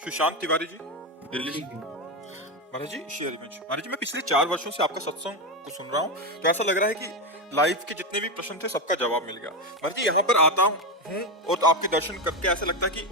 सुशांत तिवारी जी, दिल्ली से। महाराज जी शेयरगंज। महाराज जी मैं पिछले 4 वर्षों से आपका सत्संग को सुन रहा हूँ, तो ऐसा लग रहा है कि लाइफ के जितने भी प्रश्न थे सबका जवाब मिल गया। महाराज जी यहाँ पर आता हूँ और आपके दर्शन करके ऐसा लगता है कि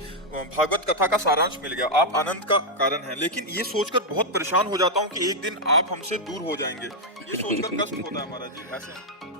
भागवत कथा का सारांश मिल गया, आप आनंद का कारण है। लेकिन ये सोचकर बहुत परेशान हो जाता हूँ कि एक दिन आप हमसे दूर हो जाएंगे, ये सोचकर कष्ट होता है महाराज जी। ऐसे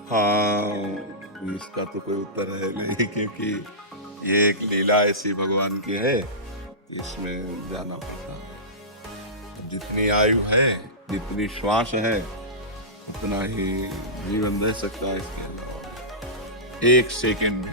हाँ, इसका तो कोई उत्तर है नहीं, क्योंकि ये एक लीला ऐसी भगवान की है, इसमें जाना पड़ता है। जितनी आयु है, जितनी श्वास है, उतना ही जीवन रह सकता है। इसके अलावा 1 सेकेंड में,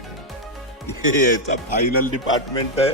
ये ऐसा फाइनल डिपार्टमेंट है।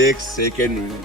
1 सेकेंड में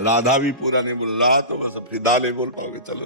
राधा भी पूरा नहीं बोल रहा तो बस फिदा नहीं बोल पाओगे। चलो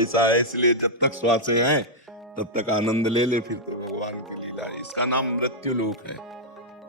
ऐसा है, इसलिए जब तक श्वासें हैं तब तक आनंद ले ले, फिर तो भगवान की लीला है। इसका नाम मृत्यु लोक है,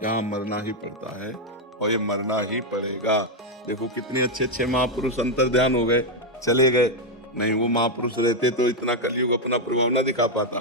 यहाँ मरना ही पड़ता है और ये मरना ही पड़ेगा। देखो कितने अच्छे अच्छे महापुरुष अंतर ध्यान हो गए, चले गए। नहीं, वो महापुरुष रहते तो इतना कलयुग अपना प्रभाव न दिखा पाता।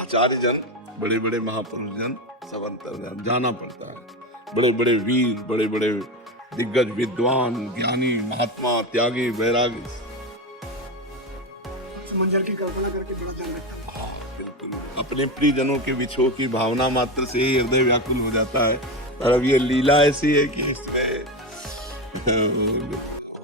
आचार्य जन, बड़े बड़े महापुरुष जन सब अंतर ध्यान जाना पड़ता है। बड़े बड़े वीर, बड़े बड़े दिग्गज विद्वान, ज्ञानी, महात्मा, त्यागी, वैरागी, मंजर की कल्पना करके बड़ा ध्यान रखता है। हाँ बिल्कुल, अपने प्रियजनों के विछोह की भावना मात्र से ही हृदय व्याकुल हो जाता है। और अब ये लीला ऐसी है कि इसमें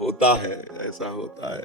होता है, ऐसा होता है।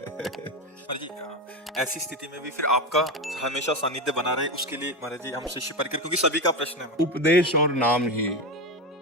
महाराज जी ऐसी स्थिति में भी फिर आपका हमेशा सानिध्य बना रहे, उसके लिए महाराज जी हम शिष्य परिकर, क्योंकि सभी का प्रश्न है। उपदेश और नाम ही,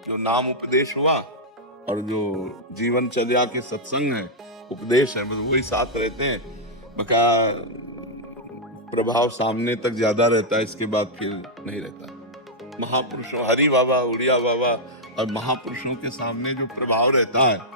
जो नाम उपदेश हुआ और जो जीवनचर्या के सत्संग है उपदेश है, बस वही साथ रहते हैं। बका प्रभाव सामने तक ज्यादा रहता है, इसके बाद फिर नहीं रहता। महापुरुषों, हरि बाबा, उड़िया बाबा और महापुरुषों के सामने जो प्रभाव रहता है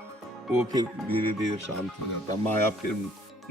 वो फिर धीरे धीरे शांत हो जाता है। माया फिर,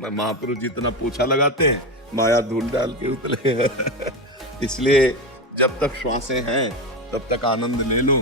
महापुरुष जितना पोछा लगाते हैं, माया धूल डाल के उतले। इसलिए जब तक श्वासें हैं तब तक आनंद ले लो,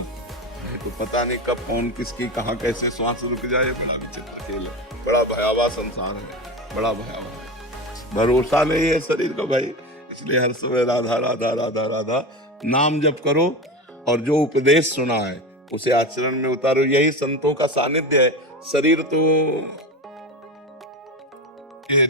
तो पता नहीं कब कौन किसकी कहाँ कैसे श्वास रुक जाए। बड़ा विचित्र खेल है, बड़ा भयावह संसार है, बड़ा भयावह है। भरोसा नहीं है शरीर का भाई, इसलिए हर समय राधा राधा राधा राधा नाम जप करो और जो उपदेश सुना है उसे आचरण में उतारो। यही संतों का सानिध्य है। शरीर तो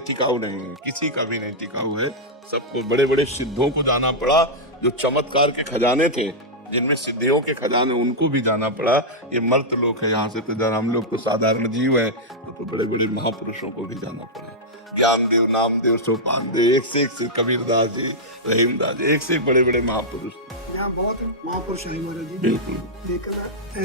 टिकाऊ नहीं है, किसी का भी नहीं टिकाऊ है। सबको, बड़े बड़े सिद्धों को जाना पड़ा, जो चमत्कार के खजाने थे, जिनमें सिद्धियों के खजाने, उनको भी जाना पड़ा। ये मर्त लोग है, यहाँ से तो जरा हम लोग तो साधारण जीव है, तो बड़े बड़े महापुरुषों को भी जाना पड़ा। ज्ञानदेव, नामदेव, सोपान देव, एक से कबीरदास जी, रहीमदास जी, एक से एक बड़े बड़े महापुरुष। यहाँ बहुत महापुरुष है महाराज जी, बिल्कुल। लेकिन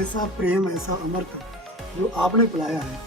ऐसा प्रेम, ऐसा अमृत जो आपने पिलाया है,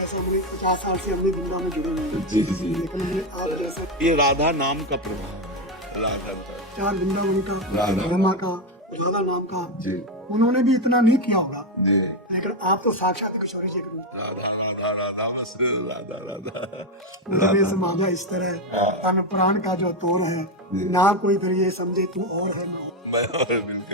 ऐसा हमने 50 साल से हमने दुनिया में जुड़े हुए हैं। जी जी, लेकिन हमने आप जैसा ये राधा नाम का प्रभाव है। राधा का, 4 वृंदावन का, राधा। ब्रह्मा का, राधा नाम का, जी उन्होंने भी इतना नहीं किया होगा, जी, लेकिन आप तो साक्षात किशोरी जी के रूप राधा राधा राधा बस राधा राधा में से माधा इस तरह तन प्राण का जो तोड़ है, ना कोई फिर ये समझे तू और है ना।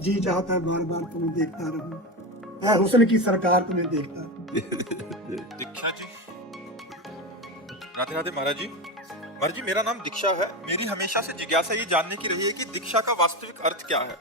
जी चाहता है बार बार तुम्हें देखता रहूं, ऐ हुस्न की सरकार तुम्हें देखता। दीक्षा जी, राधे राधे महाराज जी। महाराज जी मेरा नाम दीक्षा है। मेरी हमेशा से जिज्ञासा ये जानने की रही है कि दीक्षा का वास्तविक अर्थ क्या है।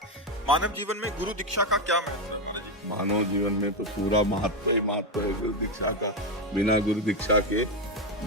मानव जीवन में गुरु दीक्षा का क्या महत्व है महाराज जी? मानव जीवन में तो पूरा महत्व ही महत्व है गुरु दीक्षा का। बिना गुरु दीक्षा के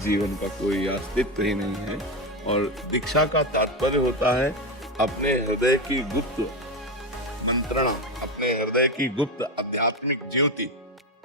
जीवन का कोई अस्तित्व ही नहीं है। और दीक्षा का तात्पर्य होता है अपने हृदय की गुप्त मंत्रणा, अपने हृदय की गुप्त आध्यात्मिक ज्योति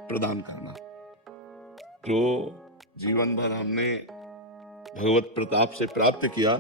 प्रदान करना। जो जीवन भर हमने भगवत प्रताप से प्राप्त किया,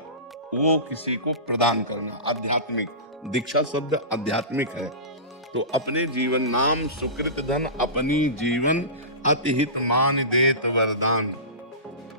वो किसी को प्रदान करना। आध्यात्मिक, दीक्षा शब्द आध्यात्मिक है। तो अपने जीवन, नाम सुकृत धन अपनी जीवन अतिहित मान देत वरदान।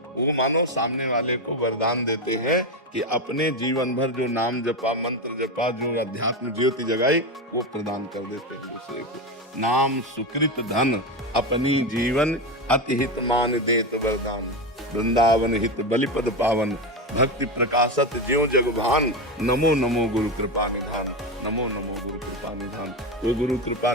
वो मानो सामने वाले को वरदान देते हैं कि अपने जीवन भर जो नाम जपा, मंत्र जपा, जो अध्यात्म ज्योति जगाई, वो प्रदान कर देते हैं दूसरे को। नाम सुकृत धन अपनी जीवन अतिहित मान देत वरदान। वृंदावन हित बलिपद पावन भक्ति प्रकाशत ज्यों जग भान। नमो नमो गुरु कृपा निधान, नमो नमो गुरु कृपा निधान। वो गुरु कृपा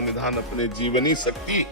निधान अपने जीवनी शक्ति,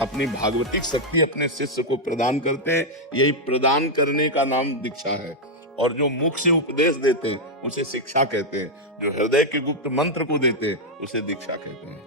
अपनी भागवतिक शक्ति अपने शिष्य को प्रदान करते हैं। यही प्रदान करने का नाम दीक्षा है। और जो मुख से उपदेश देते हैं उसे शिक्षा कहते हैं। जो हृदय के गुप्त मंत्र को देते हैं उसे दीक्षा कहते हैं।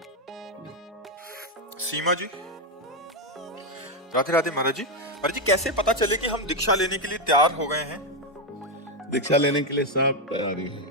सीमा जी, राधे राधे महाराज जी। महाराज जी, कैसे पता चले कि हम दीक्षा लेने के लिए तैयार हो गए हैं? दीक्षा लेने के लिए सब तैयारी है,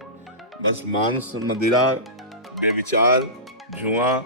बस मांस मदिरा बेविचार जुआ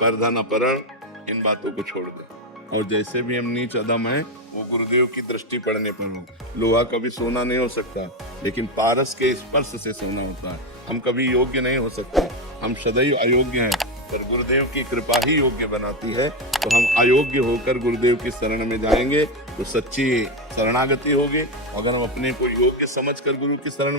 परधन अपहरण इन बातों को छोड़ दे। और जैसे भी हम नीच अधम हैं वो गुरुदेव की दृष्टि पड़ने पर हो। लोहा कभी सोना नहीं हो सकता, लेकिन पारस के स्पर्श से सोना होता है। हम कभी योग्य नहीं हो सकते, हम सदैव अयोग्य हैं, पर गुरुदेव की कृपा ही योग्य बनाती है। तो हम अयोग्य होकर गुरुदेव की शरण में जाएंगे तो सच्ची शरणागति होगी। अगर हम अपने को योग्य समझकर गुरु की शरण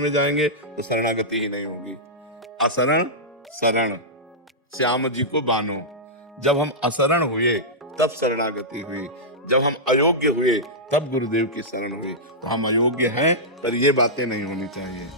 में जाएंगे तो शरणागति ही नहीं होगी। असरण शरण श्याम जी को बानो। जब हम असरण हुए तब शरणागति हुई, जब हम अयोग्य हुए तब गुरुदेव की शरण हुई। तो हम अयोग्य हैं, पर ये बातें नहीं होनी चाहिए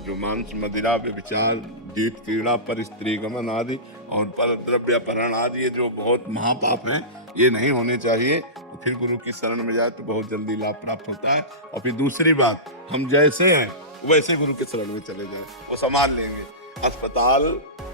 जो मांस मदिरा विचार गीत क्रीड़ा पर स्त्री गमन आदि और पर द्रव्य अपहरण आदि, ये जो बहुत महापाप है, ये नहीं होने चाहिए। तो फिर गुरु की शरण में जाए तो बहुत जल्दी लाभ प्राप्त होता है। और फिर दूसरी बात, हम जैसे हैं वैसे गुरु के शरण में चले जाए, वो संभाल लेंगे। अस्पताल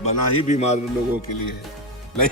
बना ही बीमार लोगों के लिए है, नहीं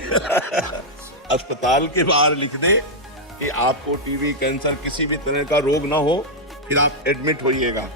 अस्पताल के बाहर लिख दे कि आपको टीबी कैंसर किसी भी तरह का रोग ना हो, फिर आप एडमिट होइएगा,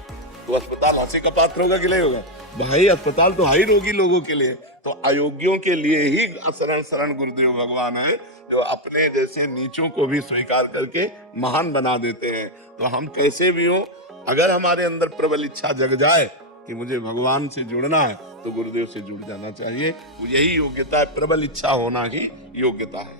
तो अस्पताल हंसी का पात्र होगा कि नहीं होगा? भाई अस्पताल तो हाई रोगी लोगों के लिए। तो अयोग्यों के लिए ही शरण शरण गुरुदेव भगवान है, जो अपने जैसे नीचों को भी स्वीकार करके महान बना देते हैं। तो हम कैसे भी हो, अगर हमारे अंदर प्रबल इच्छा जग जाए कि मुझे भगवान से जुड़ना है तो गुरुदेव से जुड़ जाना चाहिए। यही योग्यता है, प्रबल इच्छा होना ही योग्यता है।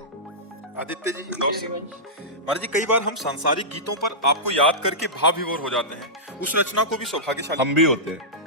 आदित्य जी, महाराज जी, कई बार हम सांसारिक गीतों पर आपको याद करके भाव विभोर हो जाते हैं, उस रचना को भी सौभाग्यशाली। हम भी होते हैं।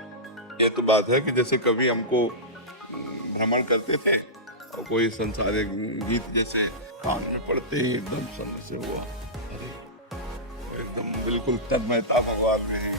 ये तो बात है कि जैसे कभी हमको भ्रमण करते थे और कोई संसारिक गीत जैसे कान में पड़ते ही एकदम समझ से हुआ, अरे एकदम बिल्कुल तन्मयता भगवान में है,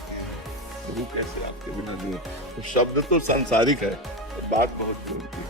प्रभु कैसे आपके बिना जुए। तो शब्द तो सांसारिक है, तो बात बहुत जोड़ती है।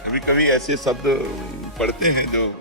कभी कभी ऐसे शब्द पढ़ते हैं जो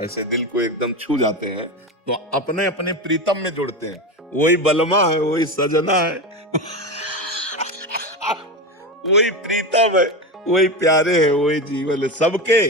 ऐसे दिल को एकदम छू जाते हैं, तो अपने अपने प्रीतम में जुड़ते हैं। वही बलमा है, वही सजना है वही प्रीतम है, वही प्यारे है, वही जीवन है सबके।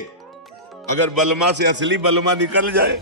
अगर बलमा से असली बलमा निकल जाए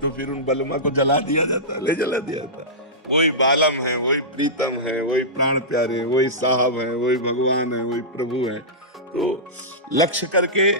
तो फिर उन बलमा को जला दिया जाता है, ले जला दिया जाता है। वही बालम है, वही प्रीतम है, वही प्राण प्यारे, वही साहब है, वही भगवान है, वही प्रभु है। तो लक्ष्य करके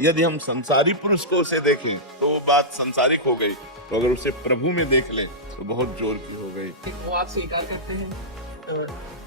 यदि हम संसारी पुरुष को उसे देख लें तो वो बात संसारिक हो गई, तो अगर उसे प्रभु में देख ले तो बहुत जोर की हो गई। वो आप स्वीकार करते हैं,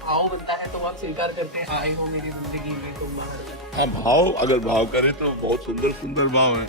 भाव बनता है तो आप स्वीकार करते हैं, आए हो मेरी जिंदगी में तुम बाहर। हाँ, भाव अगर भाव करे तो बहुत सुंदर सुंदर भाव है।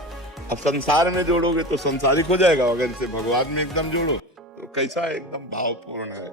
अब संसार में जोड़ोगे तो संसारिक हो जाएगा, अगर इसे भगवान में एकदम जोड़ो तो कैसा एकदम भावपूर्ण है।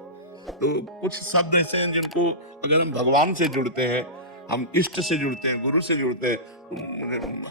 तो कुछ शब्द ऐसे हैं जिनको अगर हम भगवान से जुड़ते हैं, हम इष्ट से जुड़ते हैं, गुरु से जुड़ते हैं,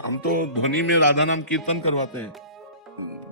हम तो ध्वनि में राधा नाम कीर्तन करवाते हैं,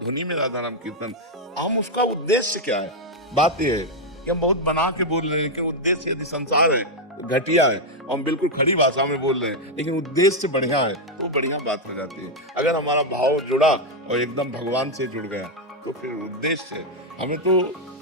ध्वनि में राधा नाम कीर्तन। हम उसका उद्देश्य क्या है? बात यह है कि हम बहुत बना के बोल रहे हैं कि उद्देश्य यदि संसार है, घटिया है, हम बिल्कुल खड़ी भाषा में बोल रहे हैं, लेकिन उद्देश्य बढ़िया है तो बढ़िया बात हो जाती है। अगर हमारा भाव जुड़ा और एकदम भगवान से जुड़ गया तो फिर उद्देश्य हमें तो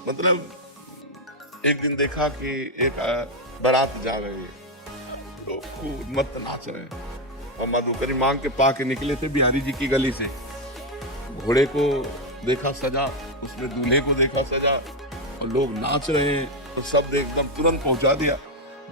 मतलब एक दिन देखा कि एक बारात जा रही है, लोग खूब मत नाच रहे हैं और मधुकरी मांग के पा के निकले थे बिहारी जी की गली से। घोड़े को देखा सजा, उसमें दूल्हे को देखा सजा और लोग नाच रहे हैं, तो शब्द एकदम तुरंत पहुंचा दिया।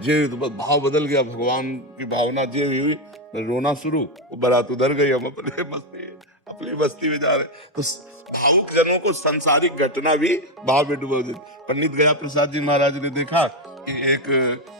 जे भाव बदल गया, भगवान की भावना जे हुई, रोना शुरू, वो बारात उधर गई, हम अपनी बस्ती में जा रहे। तो भावुक जनों को संसारिक घटना भी भाव में डुबो देती। पंडित गया प्रसाद जी महाराज ने देखा कि एक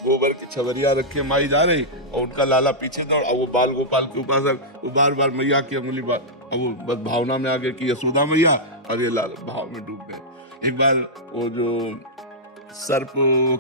गोबर की छवरिया रखे माई जा रही और उनका लाला पीछे दौड़, और वो बाल गोपाल के उपासक वो बार बार मैया की अंगुली बार, अब वो बस भावना में आ गए कि यशोदा मैया, और ये लाल भाव में डूब गए। एक बार वो जो सर्प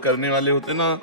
करने वाले होते ना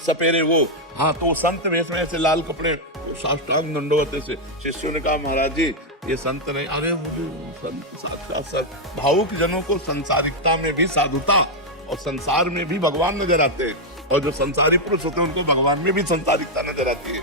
सपेरे, वो हाँ, तो संत वेश में ऐसे लाल कपड़े साष्टांग दंडवत से, शिष्यों ने कहा महाराज जी ये संत नहीं, अरे वो संत साक्षात सर। भावुक जनों को संसारिकता में भी साधुता और संसार में भी भगवान नजर आते हैं, और जो संसारी पुरुष होते हैं उनको भगवान में भी संसारिकता नजर आती है।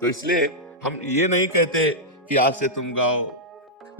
तो इसलिए हम ये नहीं कहते कि आज से तुम गाओ,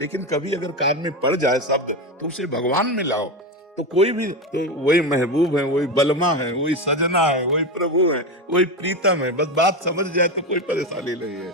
लेकिन कभी अगर कान में पड़ जाए शब्द तो उसे भगवान में लाओ। तो कोई भी, तो वही महबूब है, वही बलमा है, वही सजना है, वही प्रभु है, वही प्रीतम है, बस बात समझ जाए तो कोई परेशानी नहीं है।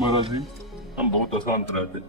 महाराज जी, हम बहुत अशांत रहते।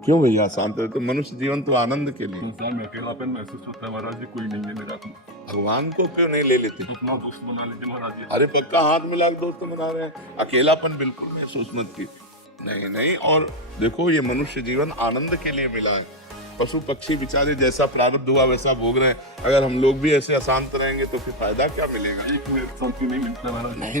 क्यों भैया शांत रहते? मनुष्य जीवन तो आनंद के लिए। संसार में अकेलापन महसूस होता है महाराज जी, कोई नहीं है मेरा अपना। भगवान को क्यों नहीं ले लेते? अपना दोस्त बना लीजिए महाराज जी। अरे पक्का हाथ मिला के दोस्त बना रहे हैं। अकेलापन बिल्कुल महसूस मत कीजिए। नहीं नहीं, और देखो ये मनुष्य जीवन आनंद के लिए मिला है। पशु पक्षी बेचारे जैसा प्रारब्ध हुआ वैसा भोग रहे हैं। अगर हम लोग भी ऐसे अशांत रहेंगे तो फिर फायदा क्या मिलेगा? एक मिनट शांति नहीं मिलता महाराज। नहीं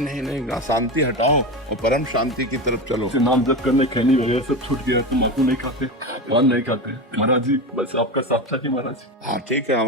नहीं नहीं, अशांति हटाओ और परम शांति की तरफ चलो। से नाम जप करने खैनी वगैरह सब छूट गया, तम्बाकू नहीं खाते, पान नहीं खाते महाराज जी, बस आपका साथ ही महाराज जी। हाँ ठीक है,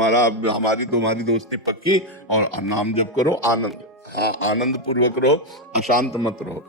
हमारी तुम्हारी दोस्ती पक्की। और नाम जप करो, आनंद, हाँ आनंद पूर्वक रहो, अशांत मत रहो,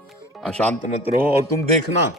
अशांत मत रहो। और तुम देखना,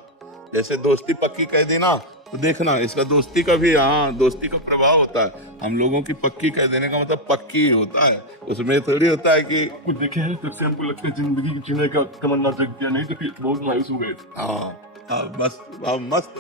जैसे दोस्ती पक्की कह देना तो देखना इसका दोस्ती का भी, हाँ दोस्ती का प्रभाव होता है। हम लोगों की पक्की कह देने का मतलब पक्की ही होता है, उसमें थोड़ी होता है कि कुछ देखे हैं तब से हमको लगता है जिंदगी की जीने का तमन्ना जग गया, नहीं तो फिर बहुत मायूस हो गए थे। हाँ मस्त।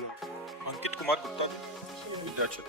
अंकित कुमार गुप्ता विद्याचल,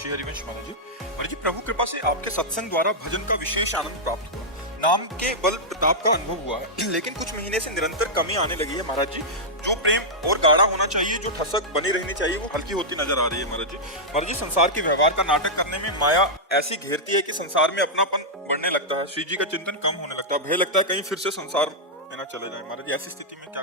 श्री हरिवंश महाराज जी, प्रभु कृपा से आपके सत्संग द्वारा भजन का विशेष आनंद प्राप्त हुआ, नाम के बल प्रताप का अनुभव हुआ है, लेकिन कुछ महीने से निरंतर कमी आने लगी है महाराज जी। जो प्रेम और गाढ़ा होना चाहिए, जो ठसक बनी रहनी चाहिए, वो हल्की होती नजर आ रही है महाराज जी। महाराज जी, संसार के व्यवहार का नाटक करने में माया ऐसी घेरती है कि संसार में अपनापन बढ़ने लगता है, श्री जी का चिंतन कम होने लगता है, भय लगता है कहीं फिर से संसार में ना चले जाए। महाराज जी, ऐसी स्थिति में क्या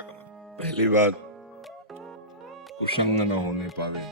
करना? पहली बात, कुसंग न होने पावे।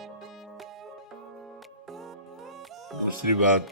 दूसरी बात,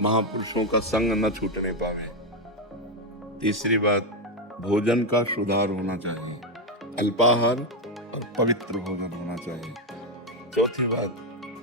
महापुरुषों का संग न छूटने पावे। तीसरी बात, भोजन का सुधार होना चाहिए, अल्पाहार और पवित्र भोजन होना चाहिए। चौथी बात,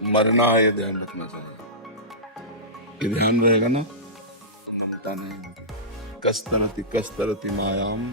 मरना है ये ध्यान रखना चाहिए। ये ध्यान रहेगा ना, होता नहीं। कस्तरति मायाम,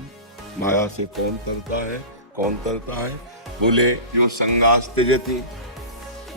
माया से कौन तरता है, कौन तरता है? बोले यो संगास त्यजति,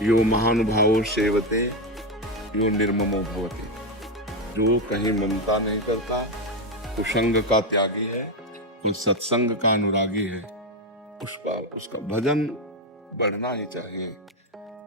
यो महानुभावो सेवते, यो निर्ममो भवते। जो कहीं ममता नहीं करता, कुसंग का त्यागी है, कुल सत्संग का अनुरागी है, उसका भजन बढ़ना ही चाहिए।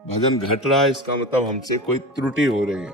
भजन घट रहा है इसका मतलब हमसे कोई त्रुटि हो रही है।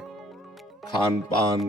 खान पान,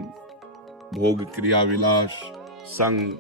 भोग क्रिया विलास, संग,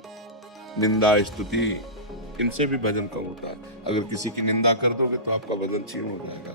निंदा स्तुति, इनसे भी भजन कम होता है। अगर किसी की निंदा कर दोगे तो आपका भजन क्षीण हो जाएगा।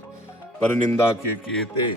पर निंदा के किए थे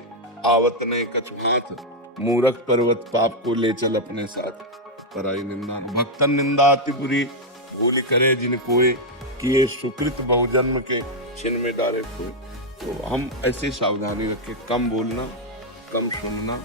आवत ने कछ हाथ, मूरख पर्वत पाप को ले चल अपने साथ। पराई निंदा भक्तन निंदा अति बुरी, भूल करे जिन कोय, किए सुकृत बहुजन्म के छिन में डारे खोए। तो हम ऐसी सावधानी रखें, कम बोलना, कम सुनना,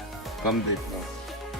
कम देखना,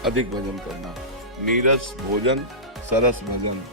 अधिक भजन करना। नीरस भोजन सरस भजन,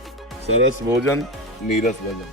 सरस भोजन नीरस भजन।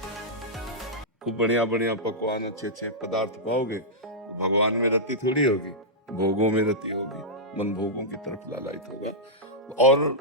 खूब बढ़िया बढ़िया पकवान, अच्छे अच्छे पदार्थ पाओगे, भगवान में रति थोड़ी होगी, भोगों में रति होगी, मन भोगों की तरफ लालायित होगा। और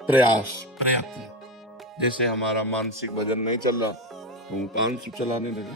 प्रयत्न, जैसे हमारा मानसिक भजन नहीं चल रहा तो उपांशु चलाने लगे,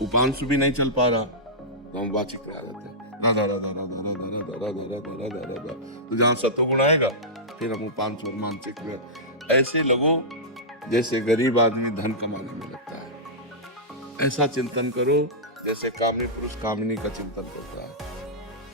उपांशु भी नहीं चल पा रहा तो हम वाचिक पे आ जाते हैं, राधा राधा राधा राधा राधा राधा राधा राधा राधा। तो जहाँ सत्वगुण आएगा फिर हम उपांशु और मानसिक में ऐसे लगो जैसे गरीब आदमी धन कमाने में लगता है। ऐसा चिंतन करो जैसे कामी पुरुष कामिनी का चिंतन करता है।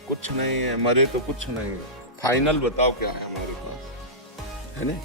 कुछ नहीं है, मरे तो कुछ नहीं है, फाइनल बताओ क्या है हमारे पास, है ना?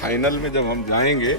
फाइनल में जब हम जाएंगे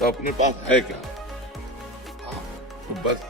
तो अपने पास है क्या? हाँ, तो बस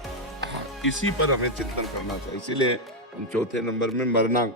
इसी पर हमें चिंतन करना चाहिए। इसीलिए हम चौथे नंबर में मरना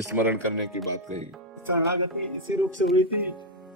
स्मरण करने की बात कही। शरणागति इसी रोग से हुई थी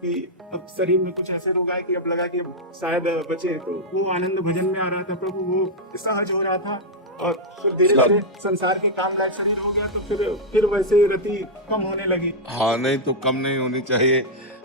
कि अब शरीर में कुछ ऐसे रोग आए कि अब लगा कि शायद बचे, तो वो आनंद भजन में आ रहा था प्रभु, वो सहज हो रहा था और फिर धीरे धीरे संसार के काम लायक शरीर हो गया, तो फिर वैसे रति कम होने लगी। हाँ, नहीं तो कम नहीं होनी चाहिए।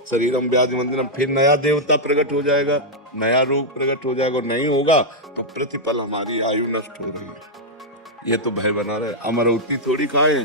शरीरम व्याधि मंदिरम, फिर नया देवता प्रकट हो जाएगा, नया रोग प्रकट हो जाएगा, और नहीं होगा तो प्रतिपल हमारी आयु नष्ट हो रही है। ये तो भय बना रहे। अमरौती थोड़ी खाए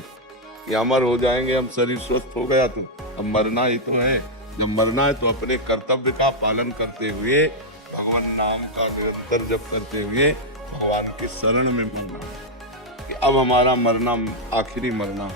कि अमर हो जाएंगे हम, शरीर स्वस्थ हो गया तो अब मरना ही तो है। जब मरना है तो अपने कर्तव्य का पालन करते हुए, भगवान नाम का निरंतर जप करते हुए भगवान की शरण में मरना है कि अब हमारा मरना आखिरी मरना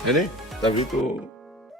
है ना, तभी तो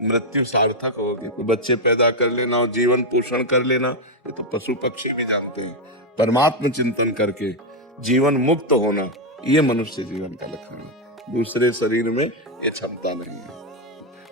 मृत्यु सार्थक होगी। तो बच्चे पैदा कर लेना और जीवन पोषण कर लेना, ये तो पशु पक्षी भी जानते हैं। परमात्मा चिंतन करके जीवन मुक्त होना, ये मनुष्य जीवन का लक्षण है। दूसरे शरीर में ये क्षमता नहीं है।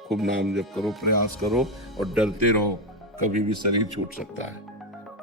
खूब नाम जप करो, प्रयास करो और डरते रहो, कभी भी शरीर छूट सकता है,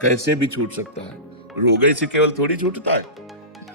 कैसे भी छूट सकता है। रोगे से केवल थोड़ी छूटता है,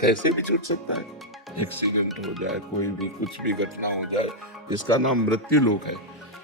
कैसे भी छूट सकता है। एक्सीडेंट हो जाए, कोई भी कुछ भी घटना हो जाए, इसका नाम मृत्यु लोक है,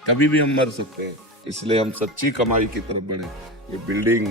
कभी भी हम मर सकते हैं। इसलिए हम सच्ची कमाई की तरफ बढ़े। ये बिल्डिंग,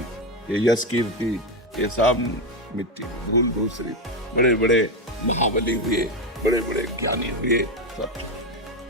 ये यश कीर्ति, ये सब मिट्टी धूल दूसरी। बड़े बड़े महाबली हुए, बड़े बड़े ज्ञानी हुए, सब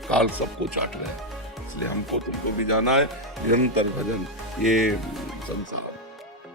काल सबको चाट रहे हैं। इसलिए हमको तुमको भी जाना है निरंतर भजन। ये संसार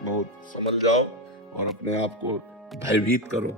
बहुत समझ जाओ और अपने आप को भयभीत करो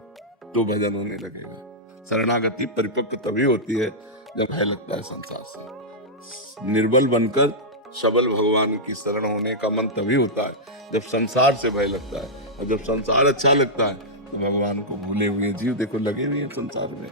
तो भजन होने लगेगा। शरणागति परिपक्व तभी होती है जब भय लगता है संसार से। निर्बल बनकर सबल भगवान की शरण होने का मन तभी होता है जब संसार से भय लगता है, और जब संसार अच्छा लगता है तो भगवान को भूले हुए जीव देखो लगे हुए हैं संसार में।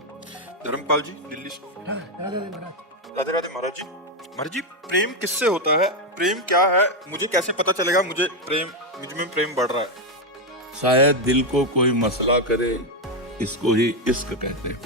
धर्मपाल जी दिल्ली से। राधे महाराज। राधे राधे महाराज जी। महाराज जी, प्रेम किससे होता है? प्रेम क्या है? मुझे कैसे पता चलेगा मुझे मुझ में प्रेम बढ़ रहा है? शायद दिल को कोई मसला करे, इसको ही इश्क कहते हैं।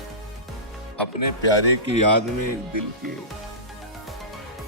अपने प्यारे की याद में दिल के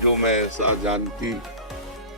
जो मैं ऐसा जानती,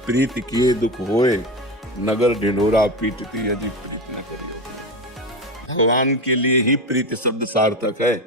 प्रीत किए दुख होए, नगर ढिंढोरा पीटती अजी प्रीत न करी। भगवान के लिए ही प्रीत शब्द सार्थक है।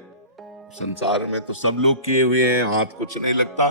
संसार में तो सब लोग किए हुए हैं, हाथ कुछ नहीं लगता।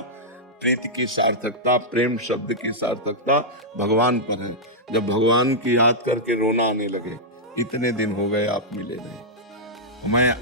प्रीत की सार्थकता, प्रेम शब्द की सार्थकता भगवान पर है। जब भगवान की याद करके रोना आने लगे, इतने दिन हो गए आप मिले नहीं, मैं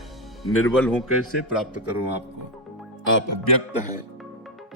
निर्बल हूं, कैसे प्राप्त करूं आपको? आप अव्यक्त हैं,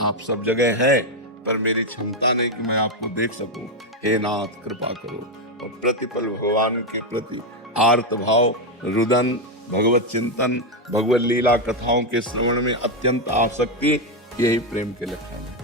आप सब जगह हैं, पर मेरी क्षमता नहीं कि मैं आपको देख सकूं। हे नाथ कृपा करो। और प्रतिपल भगवान के प्रति आर्त भाव, रुदन, भगवत चिंतन, भगवत लीला कथाओं के श्रवण में अत्यंत आसक्ति, यही प्रेम के लक्षण है।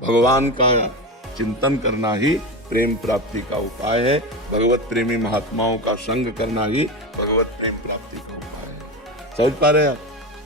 भगवान का चिंतन करना ही प्रेम प्राप्ति का उपाय है। भगवत प्रेमी महात्माओं का संग करना ही भगवत प्रेम प्राप्ति का उपाय है। समझ पा रहे हैं आप?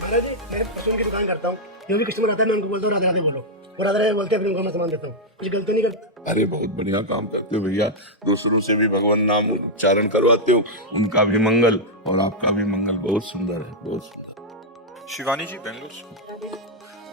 महाराज जी, मैं परचून की दुकान करता हूँ। जो भी कस्टमर आता है मैं उनको बोलता हूँ राधे राधे बोलो, और राधे राधे बोलते हैं, फिर उनको मैं सामान देता हूँ। कुछ गलती नहीं करता। अरे बहुत बढ़िया काम करते हो भैया। दूसरों से भी भगवान नाम उच्चारण करवाते हो, उनका भी मंगल और आपका भी मंगल। बहुत सुंदर है, बहुत सुंदर। शिवानी जी बेंगलोर से।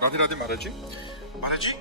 राधे राधे महाराज जी। महाराज जी,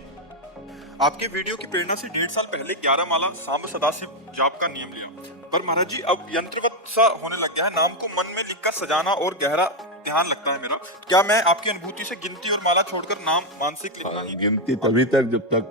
आपके वीडियो की प्रेरणा से 1.5 साल पहले 11 माला सांब सदाशिव जाप का नियम लिया, पर महाराज जी अब यंत्रवत सा होने लग गया है। नाम को मन में लिखकर सजाना और गहरा ध्यान लगता है मेरा। क्या मैं आपकी अनुभूति से गिनती और माला छोड़कर नाम मानसिक लिखना ही? गिनती तभी तक जब तक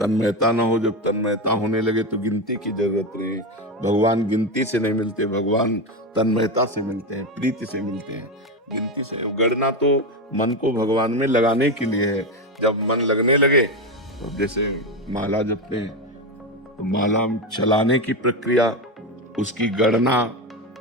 तन्मयता न हो। जब तन्मयता होने लगे तो गिनती की जरूरत नहीं। भगवान गिनती से नहीं मिलते, भगवान तन्मयता से मिलते हैं, प्रीति से मिलते हैं। गिनती से गणना तो मन को भगवान में लगाने के लिए है। जब मन लगने लगे तो जैसे माला जपते हैं तो माला चलाने की प्रक्रिया, उसकी गणना,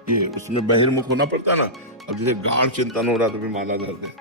ये उसमें बहिर्मुख होना पड़ता ना। अब जैसे गाढ़ चिंतन हो रहा तो भी माला धरते हैं।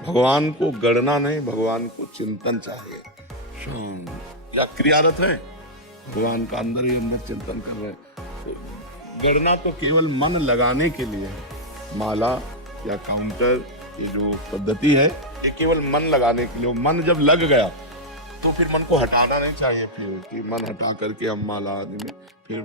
भगवान को गणना नहीं, भगवान को चिंतन चाहिए। शांत या क्रियारत है, भगवान का अंदर ही अंदर चिंतन कर रहे हैं। गणना तो केवल मन लगाने के लिए है। माला या काउंटर, ये जो पद्धति है, ये केवल मन लगाने के लिए। मन जब लग गया तो फिर मन को हटाना नहीं चाहिए। फिर कि मन हटा करके हम माला आदि में फिर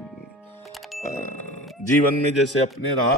जीवन में जैसे अपने रहा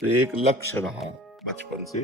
तो एक लक्ष्य रहा बचपन से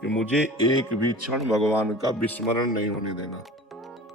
कि मुझे एक भी क्षण भगवान का विस्मरण नहीं होने देना।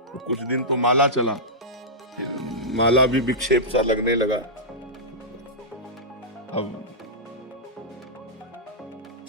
तो कुछ दिन तो माला चला, फिर माला भी विक्षेप सा लगने लगा। अब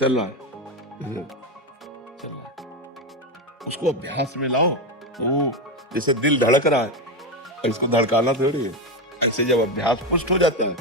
चल रहा है, उसको अभ्यास में लाओ। तो जैसे दिल धड़क रहा है, इसको धड़काना थोड़ी है। ऐसे जब अभ्यास पुष्ट हो जाता है,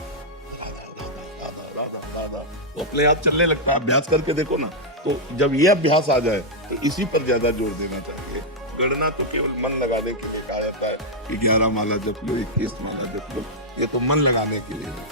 तो अपने आप चलने लगता है। अभ्यास करके देखो ना। तो जब ये अभ्यास आ जाए तो इसी पर ज्यादा जोर देना चाहिए। गणना तो केवल मन लगाने के लिए कहा जाता है कि 11 माला जप लो, 21 माला जप लो, ये तो मन लगाने के लिए है।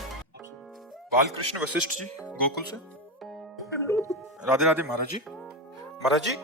बालकृष्ण वशिष्ठ जी गोकुल से। राधे राधे महाराज जी। महाराज जी,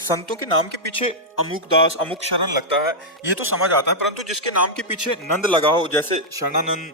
संतों के नाम के पीछे अमुक दास, अमुक शरण लगता है, ये तो समझ आता है, परंतु जिसके नाम के पीछे नंद लगा हो, जैसे शरणानंद,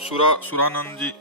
सुरानंद जी,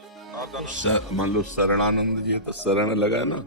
मान लो शरणानंद जी, तो शरण लगा ना,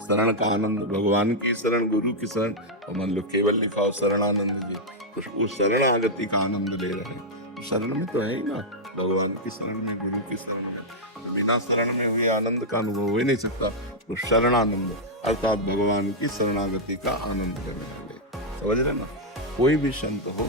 शरण का आनंद, भगवान की शरण, गुरु की शरण। और मान लो केवल लिखा हो शरणानंद जी, तो वो शरणागति का आनंद ले रहे हैं। शरण में तो है ही ना, भगवान की शरण में, गुरु की शरण में। बिना शरण में हुए आनंद का अनुभव हो ही नहीं सकता। तो शरणानंद अर्थात भगवान की शरणागति का आनंद लेने वाले। समझ रहे ना? कोई भी संत हो,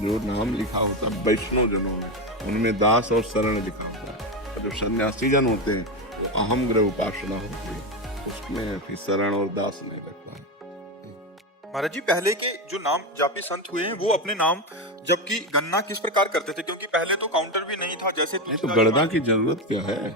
जो नाम लिखा होता है वैष्णव जनों में, उनमें दास और शरण लिखा होता है। और जो सन्यासी जन होते हैं, तो अहम ग्रह उपासना होती है, उसमें फिर शरण और दास नहीं लगता है। महाराज जी, पहले के जो नाम जापी संत हुए हैं वो अपने नाम जबकि गणना किस प्रकार करते थे? क्योंकि पहले तो काउंटर भी नहीं था, जैसे नहीं तो गणना की जरूरत क्या है?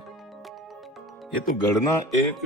ये तो गणना एक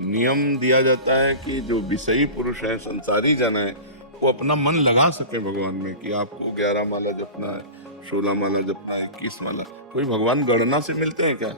नियम दिया जाता है कि जो विषयी पुरुष है, संसारी जन है, वो अपना मन लगा सके भगवान में कि आपको 11 माला जपना है, 16 माला जपना है, 21 माला। कोई भगवान गणना से मिलते हैं क्या?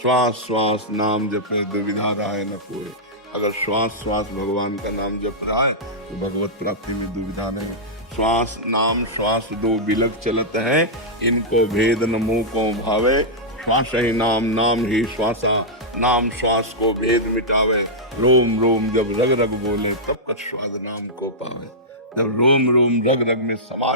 श्वास श्वास नाम जपे दुविधा राय न कोई। अगर श्वास श्वास भगवान का नाम जप रहा है तो भगवत प्राप्ति में दुविधा नहीं। श्वास नाम श्वास दो बिलक चलत है, इनको भेद न मुंह को भावे। श्वास ही नाम नाम ही श्वासा, नाम श्वास को भेद मिटावे। रोम रोम जब रग रग बोले, तब कछ स्वाद नाम को पावे। जब रोम रोम रग रग में समा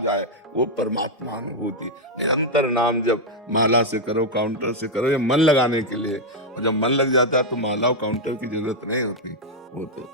जाए, वो परमात्मा अनुभूति। निरंतर नाम जब माला से करो, काउंटर से करो, ये मन लगाने के लिए। और जब मन लग जाता है तो माला और काउंटर की जरूरत नहीं होती। वो तो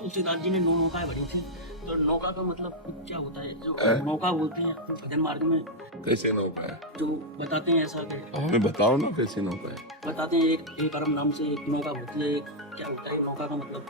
तुलसीदास जी ने 9 नौकाएं भरी थी, तो नौका का मतलब क्या होता है? जो नौका बोलते हैं भजन मार्ग में, कैसे नौका है? जो बताते हैं ऐसा कि हमें बताओ ना कैसे नौका है। बताते हैं एक परम नाम से एक नौका होती है। क्या होता है नौका का मतलब?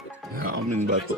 हम इन बातों,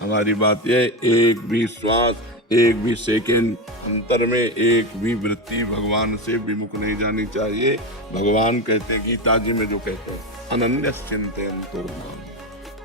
हमारी बात यह, एक भी श्वास, एक भी सेकंड अंतर में एक भी वृत्ति भगवान से विमुख नहीं जानी चाहिए। भगवान कहते हैं गीता जी में, जो कहते हैं अनन्य चिंतयन्तो माम,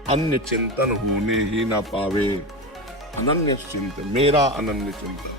अन्य चिंतन होने ही ना पावे। अनन्य चिंतन, मेरा अनन्य चिंतन,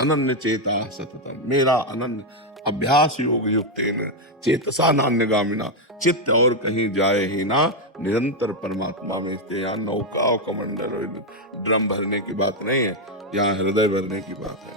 अनन्य चेता सततम, मेरा अनन्य अभ्यास योग युक्तेन चेतसा नान्यगामिना, चित्त और कहीं जाए ही ना, निरंतर परमात्मा में स्थित। यहाँ नौका और कमंडल और ड्रम भरने की बात नहीं है, यहाँ हृदय भरने की बात है।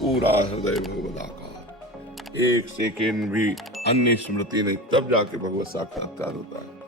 पूरा हृदय भगवदाकार, एक सेकेंड भी अन्य स्मृति नहीं, तब जाके भगवत साक्षात्कार होता है।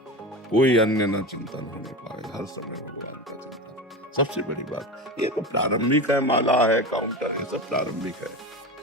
कोई अन्य न चिंतन होने पाए, हर समय भगवान का चिंतन सबसे बड़ी बात। ये तो प्रारंभिक है, माला है, काउंटर है, सब प्रारंभिक है।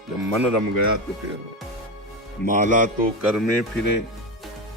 जब मन रम गया तो फिर माला तो कर में फिरे,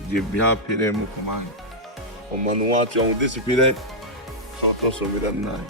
जिभ्या फिरे मुख माए, और मनुआ 34 फिरे, तो सुमिरन ना है।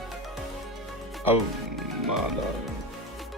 अब माला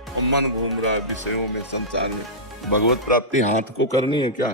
और मन घूम रहा है विषयों में, संसार में। भगवत प्राप्ति हाथ को करनी है क्या?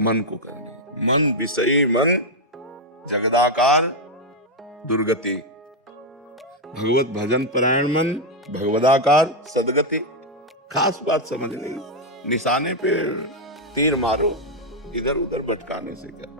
मन को करनी है। मन विषयी मन जगदाकार दुर्गति, भगवत भजन परायण मन भगवदाकार सदगति। खास बात समझ नहीं, निशाने पे तीर मारो, इधर उधर भटकाने से क्या।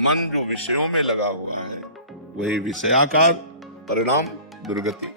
मन जो विषयों में लगा हुआ है वही विषयाकार, परिणाम दुर्गति।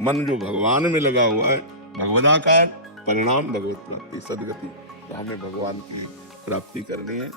मन जो भगवान में लगा हुआ है भगवदाकार, परिणाम भगवत प्राप्ति, सदगति। तो हमें भगवान की प्राप्ति करनी है,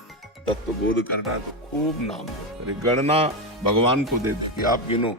तत्व बोध करना है, तो खूब नाम करें। गणना भगवान को दे दे कि आप गिनो।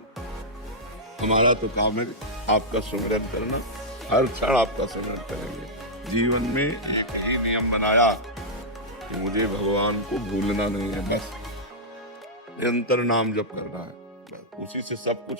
हमारा तो काम है आपका सुमिरन करना, हर क्षण आपका सुमिरन करेंगे। जीवन में एक ही नियम बनाया कि मुझे भगवान को भूलना नहीं है, बस निरंतर नाम जप करना है, बस उसी से सब कुछ।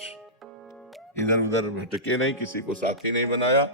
इधर उधर भटके नहीं, किसी को साथी नहीं बनाया,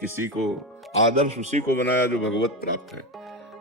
किसी को आदर्श उसी को बनाया जो भगवत प्राप्त है।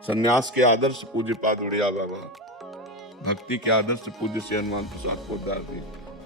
सन्यास के आदर्श पूज्य पाद उड़िया बाबा, भक्ति के आदर्श पूज्य श्री हनुमान प्रसाद पोद्दार जी,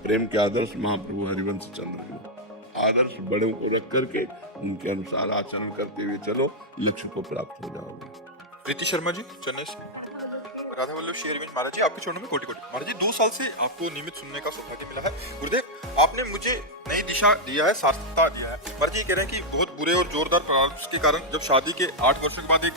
प्रेम के आदर्श महाप्रभु हरिवंश चंद्र जी। आदर्श बड़ों को रख करके उनके अनुसार आचरण करते हुए चलो, लक्ष्य को प्राप्त हो जाओगे। प्रीति शर्मा जी, चेन्नई से। राधा वल्लभ श्री अरविंद महाराज जी, आपके चरणों में कोटि कोटि। महाराज जी, 2 साल से आपको नियमित सुनने का सौभाग्य मिला है। गुरुदेव, आपने मुझे नई दिशा दिया है, सार्थकता दिया है। महाराज जी ये कह रहे हैं कि बहुत बुरे और जोरदार प्रारब्ध के कारण जब शादी के 8 वर्षों के बाद एक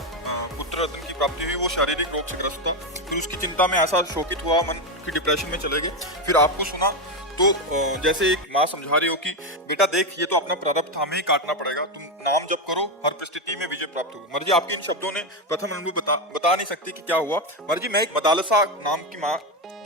पुत्र रत्न की प्राप्ति हुई, वो शारीरिक रोग से ग्रस्त था। फिर उसकी चिंता में ऐसा शोकित हुआ, मन की डिप्रेशन में चले गए। फिर आपको सुना तो जैसे एक माँ समझा रही हो कि बेटा देख, ये तो अपना प्रारब्ध था, हमें ही काटना पड़ेगा, तुम नाम जप करो, हर परिस्थिति में विजय प्राप्त होगी। महाराज जी, आपके इन शब्दों ने प्रथम अनुभव बता नहीं सकती कि क्या हुआ। महाराज जी, मैं एक मदालसा नाम की माँ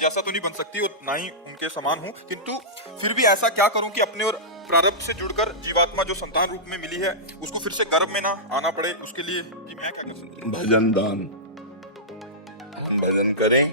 जैसा तो नहीं बन सकती और ना ही उनके समान हूँ, किंतु फिर भी ऐसा क्या करूँ कि अपने और प्रारब्ध से जुड़कर जीवात्मा जो संतान रूप में मिली है उसको फिर से गर्भ में ना आना पड़े, उसके लिए जी मैं क्या कर सकता हूँ? भजन दान, हम भजन करें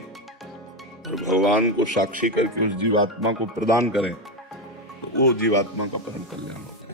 और भगवान को साक्षी करके उस जीवात्मा को प्रदान करें, तो वो जीवात्मा का परम कल्याण होता है।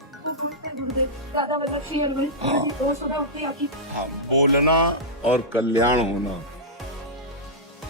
हाँ, बोलना और कल्याण होना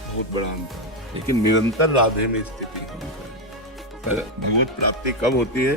बहुत बड़ा अंतर है, लेकिन निरंतर राधे में स्थिति होनी चाहिए। पर भगवत प्राप्ति कब होती है?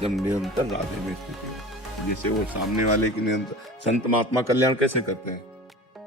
जब निरंतर राधे में स्थिति हो। जैसे वो सामने वाले की निरंतर, संत महात्मा कल्याण कैसे करते हैं?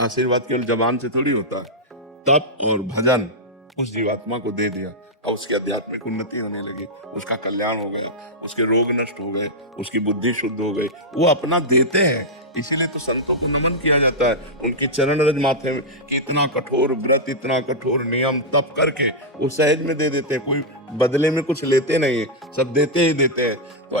आशीर्वाद केवल जबान से थोड़ी होता है, तप और भजन उस जीवात्मा को दे दिया और उसकी आध्यात्मिक उन्नति होने लगी, उसका कल्याण हो गया, उसके रोग नष्ट हो गए, उसकी बुद्धि शुद्ध हो गई, वो अपना देते हैं। इसीलिए तो संतों को नमन किया जाता है, उनकी चरण रज माथे में कि इतना कठोर व्रत, इतना कठोर नियम तप करके वो सहज में दे देते हैं, कोई बदले में कुछ लेते नहीं है, सब देते ही देते हैं। तो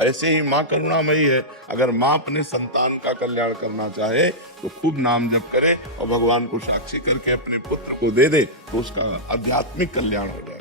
ऐसे ही माँ करुणामयी है। अगर माँ अपने संतान का कल्याण करना चाहे तो खूब नाम जप करे और भगवान को साक्षी करके अपने पुत्र को दे दे तो उसका आध्यात्मिक कल्याण हो जाएगा।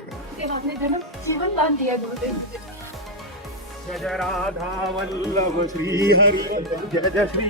आपने जन्म जीवन दान दिया गुरुदेव। जय जय राधा वल्लभ श्री हरि, जय जय श्री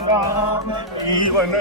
राम जीवन,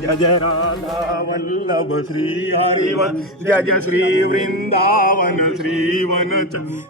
जय जय राधा वल्लभ श्री हरिवन, जय जय श्री वृंदावन श्रीवन,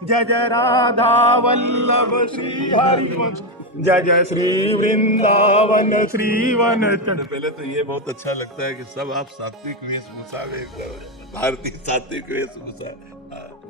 जय जय राधा वल्लभ श्री हरिवन, जय जय श्री वृंदावन श्रीवन। पहले तो ये बहुत अच्छा लगता है कि सब आप सात्विक वेशभूषा में, भारतीय सात्विक वेशभूषा।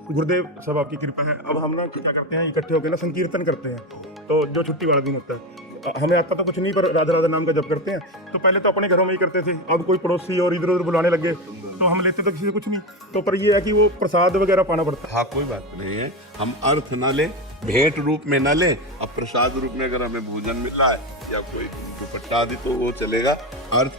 गुरुदेव सब आपकी कृपा है। अब हम लोग क्या करते हैं, इकट्ठे होकर ना संकीर्तन करते हैं, तो जो छुट्टी वाला दिन होता है, हमें आता तो कुछ नहीं, पर राधा राधा नाम का जप करते हैं। तो पहले तो अपने घरों में ही करते थे, अब कोई पड़ोसी और इधर उधर बुलाने लगे तो हम लेते तो किसी से कुछ नहीं। तो पर ये है कि वो प्रसाद वगैरह पाना पड़ता है। हाँ, कोई बात नहीं है, हम अर्थ ना ले, भेंट रूप में ना ले, अब प्रसाद रूप में अगर हमें भोजन मिल रहा है या कोई दुपट्टा आदि तो वो चलेगा, अर्थ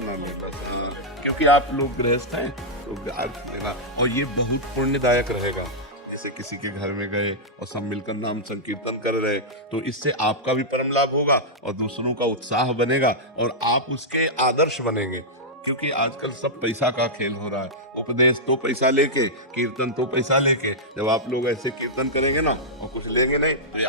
ना ले बस। क्योंकि आप लोग गृहस्थ हैं तो अर्थ लेना, और ये बहुत पुण्यदायक रहेगा। जैसे किसी के घर में गए और सब मिलकर नाम संकीर्तन कर रहे, तो इससे आपका भी परम लाभ होगा और दूसरों का उत्साह बनेगा और आप उसके आदर्श बनेंगे। क्योंकि आजकल सब पैसा का खेल हो रहा है, उपदेश तो पैसा लेके, कीर्तन तो पैसा लेके। जब आप लोग ऐसे कीर्तन करेंगे ना और कुछ लेंगे नहीं तो ये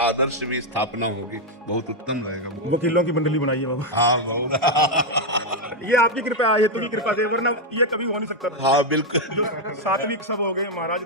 आदर्श भी स्थापना होगी, बहुत उत्तम रहेगा। वकीलों की मंडली बनाई है बाबा। हाँ बहुत। ये आपकी कृपा है, ये तो की कृपा से, वरना ये कभी हो नहीं सकता। हाँ बिल्कुल, जो सात्विक सब हो गए महाराज।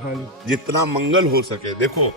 हाँ जी, जितना मंगल हो सके। देखो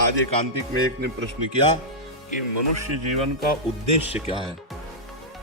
आज एकांतिक में एक ने प्रश्न किया कि मनुष्य जीवन का उद्देश्य क्या है।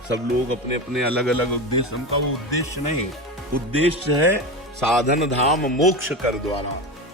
सब लोग अपने अपने अलग अलग उद्देश्य, हमका वो उद्देश्य नहीं, उद्देश्य है साधन धाम मोक्ष कर द्वारा,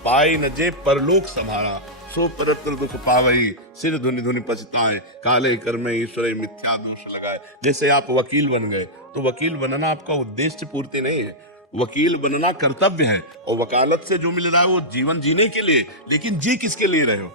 पाई न जे परलोक संभारा, सो परत्र दुख पावई, सिर धुनि धुनि पछताए, काले कर्म ईश्वर मिथ्या दोष लगाए। जैसे आप वकील बन गए तो वकील बनना आपका उद्देश्य पूर्ति नहीं है, वकील बनना कर्तव्य है, और वकालत से जो मिल रहा है वो जीवन जीने के लिए, लेकिन जी किसके लिए रहे हो?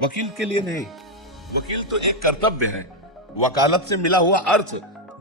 वकील के लिए नहीं, वकील तो एक कर्तव्य है। वकालत से मिला हुआ अर्थ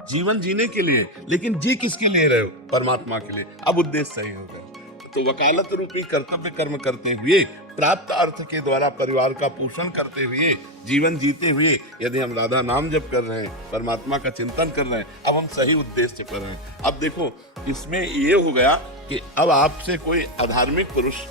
जीवन जीने के लिए, लेकिन जी किसके लिए रहे हो? परमात्मा के लिए। अब उद्देश्य सही होगा तो वकालत रूपी कर्तव्य कर्म करते हुए, प्राप्त अर्थ के द्वारा परिवार का पोषण करते हुए, जीवन जीते हुए यदि हम राधा नाम जप कर रहे हैं, परमात्मा का चिंतन कर रहे हैं, अब हम सही उद्देश्य पर हैं। अब देखो इसमें ये हो गया कि अब आपसे कोई अधार्मिक पुरुष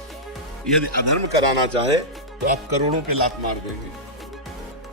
यदि अधर्म कराना चाहे तो आप करोड़ों पे लात मार देंगे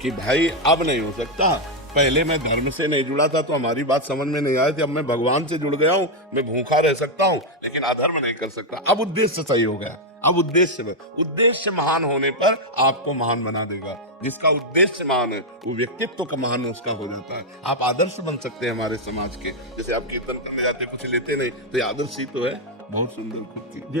कि भाई अब नहीं हो सकता, पहले मैं धर्म से नहीं जुड़ा था तो हमारी बात समझ में नहीं आई थी, अब मैं भगवान से जुड़ गया हूँ, मैं भूखा रह सकता हूँ लेकिन अधर्म नहीं कर सकता। अब उद्देश्य सही हो गया, अब उद्देश्य महान होने पर आपको महान बना देगा। जिसका उद्देश्य महान है वो व्यक्तित्व का महान उसका हो जाता है। आप आदर्श बन सकते हैं हमारे समाज के। जैसे आप कीर्तन करने जाते कुछ लेते नहीं तो ये आदर्श ही तो है। बहुत सुंदर कृति जी।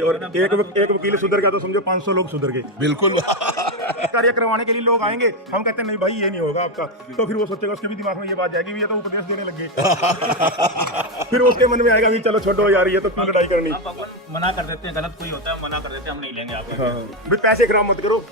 और एक वकील सुधर गया तो समझो 500 लोग सुधर गए। बिल्कुल। कार्य करवाने के लिए लोग आएंगे, हम कहते हैं नहीं भाई ये नहीं होगा आपका, तो फिर वो सोचेगा, उसके भी दिमाग में ये बात जाएगी, ये तो उपदेश देने लगे। फिर उसके मन में आएगा भी चलो छोड़ो यार, ये तो क्यों लड़ाई करनी। मना कर देते हैं, गलत कोई होता है मना कर देते हैं, हम नहीं लेंगे आपको। भाई पैसे खराब मत करो।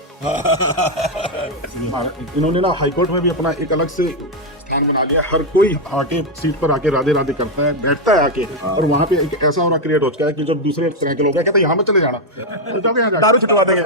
इन्होंने ना हाईकोर्ट में भी अपना एक अलग से स्थान बना लिया। हर कोई आके सीट पर आके राधे राधे करता है, बैठता है आके, और वहाँ पे एक ऐसा होना क्रिएट हो चुका है कि जब दूसरे तरह के लोग कहते हैं यहाँ पे चले जाना, तो जाओगे यहाँ दारू छुटवा देंगे।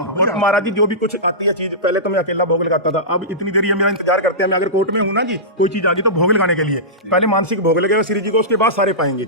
और महाराज जी जो भी कुछ आती है चीज, पहले तो मैं अकेला भोग लगाता था, अब इतनी देर ये मेरा इंतजार करते हैं। मैं अगर कोर्ट में हूँ ना जी, कोई चीज आ गई तो भोग लगाने के लिए पहले मानसिक भोग लगेगा श्री जी को, उसके बाद सारे पाएंगे।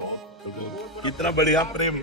कितना बढ़िया प्रेम,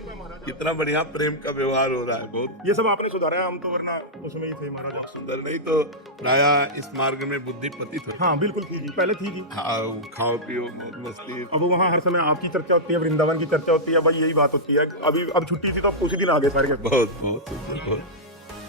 कितना बढ़िया प्रेम का व्यवहार हो रहा है। बहुत ये सब आपने सुधारा है, हम तो वरना उसमें ही थे महाराज। सुंदर, नहीं तो प्रायः इस मार्ग में बुद्धि पतित होती। हाँ बिल्कुल थी जी, पहले थी जी। हाँ, खाओ पियो मौज मस्ती। अब वहाँ हर समय आपकी चर्चा होती है, वृंदावन की चर्चा होती है, भाई यही बात होती है। अभी अब छुट्टी थी तो उसी दिन आ गए सारे। बहुत बहुत सुंदर, बहुत।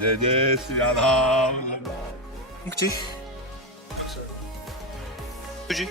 जय जय श्री राधा जी जी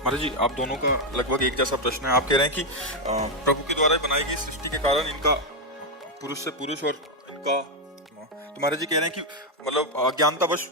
महाराज जी, आप दोनों का लगभग एक जैसा प्रश्न है। आप कह रहे हैं कि प्रभु के द्वारा बनाई गई सृष्टि के कारण इनका पुरुष से पुरुष और इनका, तो महाराज जी कह रहे हैं कि मतलब अज्ञानतावश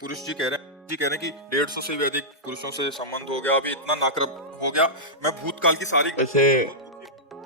पुरुष जी कह रहे हैं कि 150 से भी अधिक पुरुषों से संबंध हो गया, अभी इतना नाकर्म हो गया, मैं भूतकाल की सारी वैसे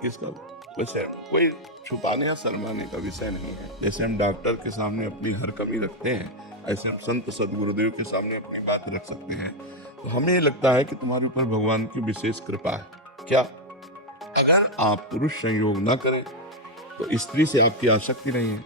किसका, वैसे कोई छुपाने या शर्माने का विषय नहीं है। जैसे हम डॉक्टर के सामने अपनी हर कमी रखते हैं, ऐसे हम संत सदगुरुदेव के सामने अपनी बात रख सकते हैं। तो हमें ये लगता है कि तुम्हारे ऊपर भगवान की विशेष कृपा है। क्या अगर आप पुरुष संयोग ना करें तो स्त्री से आपकी आसक्ति नहीं है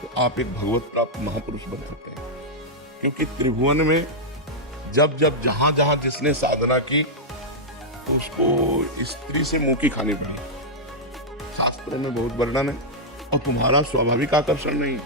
तो आप एक भगवत प्राप्त महापुरुष बन सकते हैं। क्योंकि त्रिभुवन में जब जब जहां जहां जिसने साधना की तो उसको स्त्री से मुंह की खानी पड़ी। शास्त्रों में बहुत वर्णन है और तुम्हारा स्वाभाविक आकर्षण नहीं।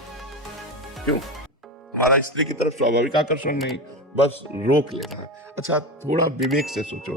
क्यों? तुम्हारा स्त्री की तरफ स्वाभाविक आकर्षण नहीं, बस रोक लेना। अच्छा, थोड़ा विवेक से सोचो,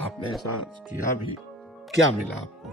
आपने ऐसा किया भी, क्या मिला आपको?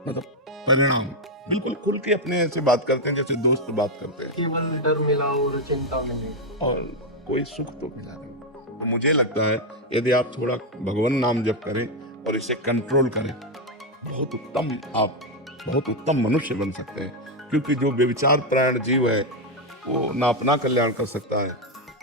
मतलब परिणाम बिल्कुल खुल के अपने से बात करते हैं जैसे दोस्त बात करते हैं, केवल डर मिला और चिंता मिली और कोई सुख तो मिला नहीं। तो मुझे लगता है यदि आप थोड़ा भगवान नाम जप करें और इसे कंट्रोल करें, आप बहुत उत्तम मनुष्य बन सकते हैं। क्योंकि जो व्यभिचार प्राण जीव है वो ना अपना कल्याण कर सकता है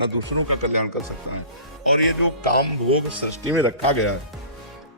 ना दूसरों का कल्याण कर सकता है। और ये जो काम भोग सृष्टि में रखा गया है,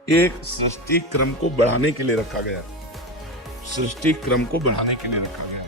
एक सृष्टि क्रम को बढ़ाने के लिए रखा गया है, सृष्टि क्रम को बढ़ाने के लिए रखा गया है।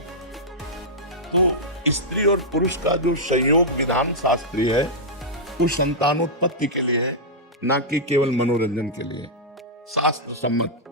तो स्त्री और पुरुष का जो संयोग विधान शास्त्रीय है वो संतानोत्पत्ति के लिए है, ना कि केवल मनोरंजन के लिए। शास्त्र सम्मत,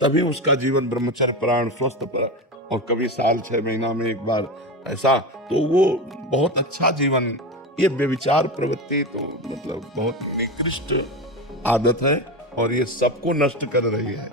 तभी उसका जीवन ब्रह्मचर्य प्राण स्वस्थ और कभी साल 6 महीना में एक बार ऐसा, तो वो बहुत अच्छा जीवन। ये व्यभिचार प्रवृत्ति तो मतलब बहुत निकृष्ट आदत है और ये सबको नष्ट कर रही है।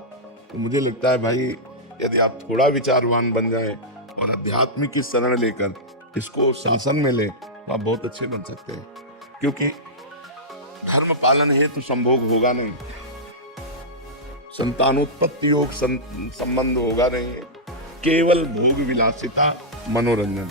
तो मुझे लगता है भाई, यदि आप थोड़ा विचारवान बन जाए और अध्यात्म की शरण लेकर इसको शासन में ले तो आप बहुत अच्छे बन सकते हैं। क्योंकि धर्म पालन हेतु संभोग होगा नहीं, संतानोत्पत्ति योग संबंध होगा नहीं, केवल भोग विलासिता मनोरंजन।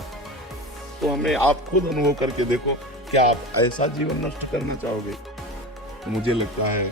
तो हमें आप खुद अनुभव करके देखो, क्या आप ऐसा जीवन नष्ट करना चाहोगे? तो मुझे लगता है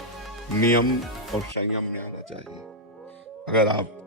नियम और संयम में आना चाहिए। अगर आप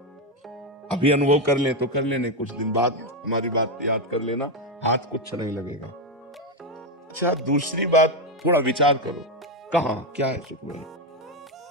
अभी अनुभव कर लें तो कर लेने, कुछ दिन बाद हमारी बात याद कर लेना, हाथ कुछ नहीं लगेगा। अच्छा, दूसरी बात, थोड़ा विचार करो, कहाँ क्या है सुख भाई?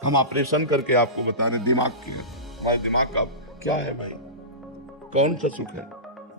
हम ऑपरेशन करके आपको बता रहे दिमाग की, हमारे दिमाग का क्या है भाई? कौन सा सुख है?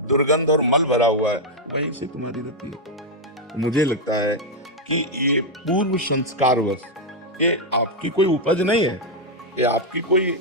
दुर्गंध और मल भरा हुआ है, वहीं से तुम्हारी रखी है। मुझे लगता है कि ये पूर्व संस्कारवश, ये आपकी कोई उपज नहीं है, ये आपकी कोई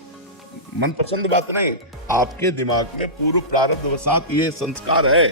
मनपसंद बात नहीं, आपके दिमाग में पूर्व प्रारब्ध वसात ये संस्कार है।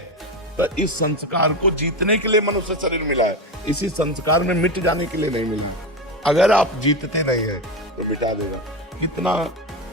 तो इस संस्कार को जीतने के लिए मनुष्य शरीर मिला है, इसी संस्कार में मिट जाने के लिए नहीं मिला। अगर आप जीतते नहीं है तो मिटा देगा। कितना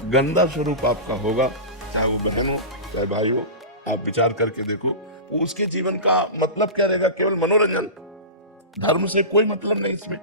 गंदा स्वरूप आपका होगा, चाहे वो बहन हो चाहे भाई हो, आप विचार करके देखो। उसके जीवन का मतलब क्या रहेगा? केवल मनोरंजन, धर्म से कोई मतलब नहीं इसमें।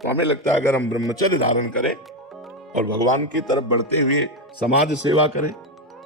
तो हमें लगता है अगर हम ब्रह्मचर्य धारण करें और भगवान की तरफ बढ़ते हुए समाज सेवा करें,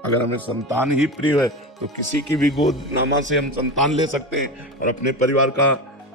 अगर हमें संतान ही प्रिय है तो किसी की भी गोद नामा से हम संतान ले सकते हैं और अपने परिवार का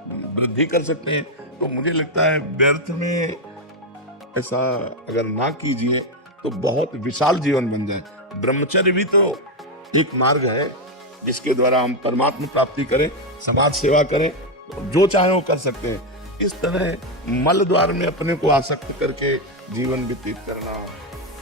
वृद्धि कर सकते हैं। तो मुझे लगता है व्यर्थ में ऐसा अगर ना कीजिए तो बहुत विशाल जीवन बन जाए। ब्रह्मचर्य भी तो एक मार्ग है जिसके द्वारा हम परमात्मा प्राप्ति करें, समाज सेवा करें, जो चाहे वो कर सकते हैं। इस तरह मल द्वार में अपने को आसक्त करके जीवन व्यतीत करना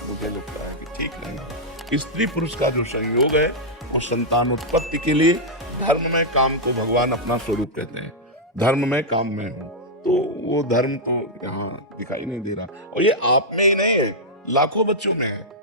मुझे लगता है कि ठीक नहीं। स्त्री पुरुष का जो संयोग है वो संतान उत्पत्ति के लिए, धर्म में काम को भगवान अपना स्वरूप कहते हैं, धर्म में काम में हो, तो वो धर्म तो यहाँ दिखाई नहीं दे रहा। और ये आप में ही नहीं है, लाखों बच्चों में है।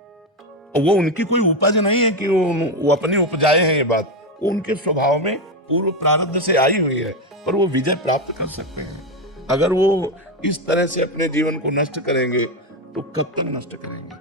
और वो उनकी कोई उपज नहीं है कि वो अपनी उपजाए हैं, ये बात वो उनके स्वभाव में पूर्व प्रारब्ध से आई हुई है, पर वो विजय प्राप्त कर सकते हैं। अगर वो इस तरह से अपने जीवन को नष्ट करेंगे तो कब तक नष्ट करेंगे?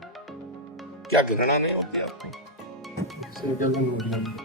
क्या घृणा नहीं होती आपको?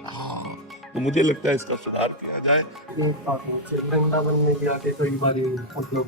हाँ, तो मुझे लगता है इसका सुधार किया जाए। वृंदावन में भी आके कई बारी मतलब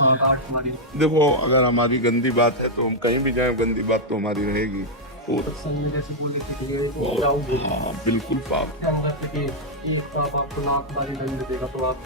8 हमारी, देखो, अगर हमारी गंदी बात है तो हम कहीं भी जाएं, गंदी बात तो हमारी रहेगी। तो सत्संग में जैसे बोले कि ये तो जाओ हाँ बिल्कुल पाप। क्या होगा कि एक पाप आपको लाख बारी दंड देगा तो आप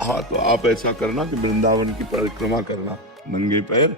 हाँ तो आप ऐसा करना कि वृंदावन की परिक्रमा करना, नंगे पैर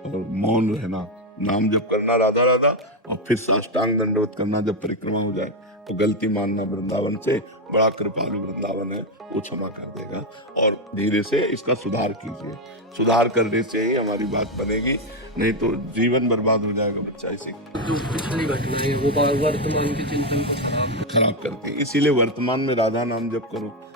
और मौन रहना, नाम जप करना राधा राधा, और फिर साष्टांग दंडवत करना जब परिक्रमा हो जाए। तो गलती मानना वृंदावन से, बड़ा कृपालु वृंदावन है, वो क्षमा कर देगा। और धीरे से इसका सुधार कीजिए, सुधार करने से ही हमारी बात बनेगी, नहीं तो जीवन बर्बाद हो जाएगा बच्चा इसी जो पिछली घटनाएं हैं वो वर्तमान के चिंतन को खराब करते हैं। इसीलिए वर्तमान में राधा नाम जप करो,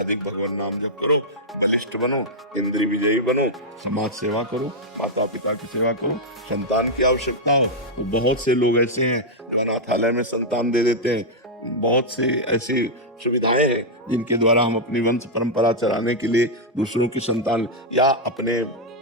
अधिक भगवान नाम जप करो, बलिष्ठ बनो, इंद्रिय विजयी बनो, समाज सेवा करो, माता पिता की सेवा करो। संतान की आवश्यकता हो तो बहुत से लोग ऐसे हैं जो अनाथालय में संतान दे देते हैं। बहुत सी ऐसी सुविधाएं हैं जिनके द्वारा हम अपनी वंश परंपरा चलाने के लिए दूसरों की संतान, या अपने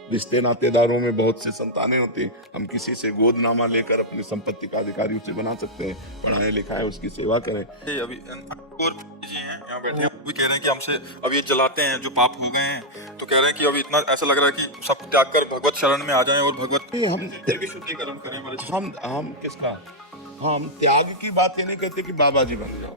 रिश्ते नातेदारों में बहुत से संतानें होती हैं, हम किसी से गोदनामा लेकर अपनी संपत्ति का अधिकारी उसे बना सकते हैं। पढ़ाए लिखाए उसकी सेवा करें। ये अभी और जी हैं यहाँ बैठे हैं, वो भी कह रहे हैं कि हमसे अब ये जलाते हैं जो पाप हो गए हैं, तो कह रहे हैं कि अभी इतना ऐसा लग रहा है कि सब त्याग कर भगवत शरण में आ जाएं और भगवत हम की शुद्धिकरण करें हमारे जीवन। हम किसका, हम त्याग की बात ये नहीं कहते कि बाबा जी बन जाओ।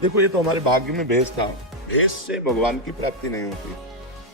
देखो ये तो हमारे भाग्य में भेष था, भेष से भगवान की प्राप्ति नहीं होती,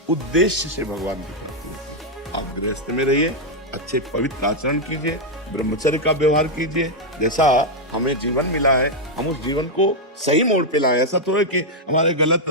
उद्देश्य से भगवान की प्राप्ति होती है। आप गृहस्थ में रहिए, अच्छे पवित्र आचरण कीजिए, ब्रह्मचर्य का व्यवहार कीजिए, जैसा हमें जीवन मिला है हम उस जीवन को सही मोड़ पे लाएं। ऐसा तो है कि हमारे गलत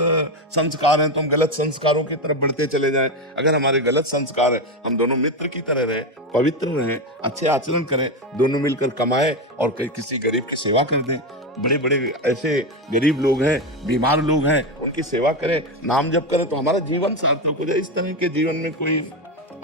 संस्कार हैं तो हम गलत संस्कारों की तरफ बढ़ते चले जाएं। अगर हमारे गलत संस्कार है, हम दोनों मित्र की तरह रहे, पवित्र रहें, अच्छे आचरण करें, दोनों मिलकर कमाएं और किसी गरीब की सेवा कर दें। बड़े बड़े ऐसे गरीब लोग हैं, बीमार लोग हैं, उनकी सेवा करें, नाम जप करें, तो हमारा जीवन सार्थक हो जाए। इस तरह के जीवन में कोई,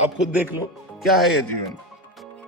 आप खुद देख लो क्या है ये जीवन,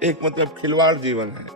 एक मतलब खिलवाड़ जीवन है,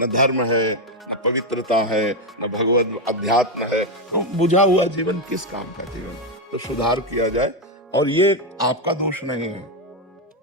न धर्म है, न पवित्रता है, न भगवत अध्यात्म है, तो बुझा हुआ जीवन किस काम का जीवन। तो सुधार किया जाए, और ये आपका दोष नहीं है,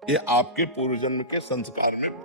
ये आपके पूर्व जन्म के संस्कार में,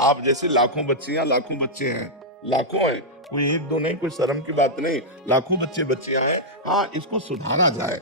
आप जैसे लाखों बच्चियां लाखों बच्चे हैं, लाखों हैं, कोई एक दो नहीं, कोई शर्म की बात नहीं, लाखों बच्चे बच्चियां हैं। हाँ, इसको सुधारा जाए,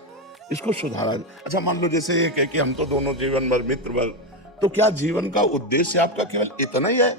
इसको सुधारा जाए। अच्छा मान लो जैसे ये कह कि हम तो दोनों जीवन भर मित्र भर, तो क्या जीवन का उद्देश्य आपका केवल इतना ही है?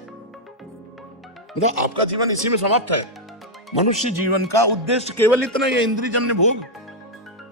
मतलब आपका जीवन इसी में समाप्त है? मनुष्य जीवन का उद्देश्य केवल इतना ही है, इंद्रिय जन्य भोग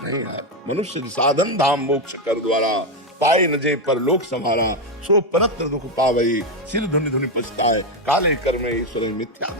नहीं यार। मनुष्य साधन धाम मोक्ष कर द्वारा, पाए न जे पर लोक समारा, सो परत्र दुख पावई, सिर धुनि धुनि पछताए, काले कर्म ईश्वर मिथ्या।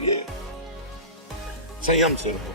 ये संयम से रहो,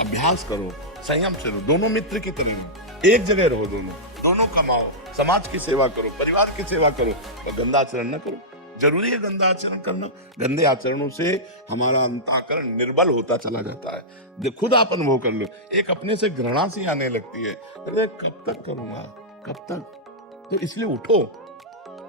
अभ्यास करो, संयम से रहो, दोनों मित्र की तरह एक जगह रहो, दोनों कमाओ, समाज की सेवा करो, परिवार की सेवा करो, और गंदा आचरण न करो। जरूरी है गंदा आचरण करना, गंदे आचरणों से हमारा अंतःकरण निर्बल होता चला जाता है। जो खुद आप अनुभव कर लो, एक अपने से घृणा सी आने लगती है, अरे कब तक करूंगा, कब तक। तो इसलिए उठो,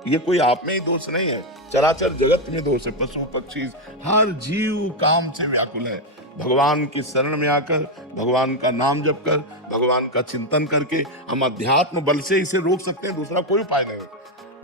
ये कोई आप में ही दोष नहीं है, चराचर जगत में दोष है। पशु पक्षी हर जीव काम से व्याकुल है। भगवान की शरण में आकर, भगवान का नाम जप कर, भगवान का चिंतन करके हम अध्यात्म बल से इसे रोक सकते हैं, दूसरा कोई उपाय नहीं।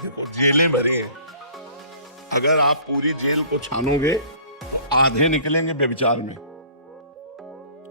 देखो जेलें भरी हैं, अगर आप पूरी जेल को छानोगे तो आधे निकलेंगे व्यभिचार में,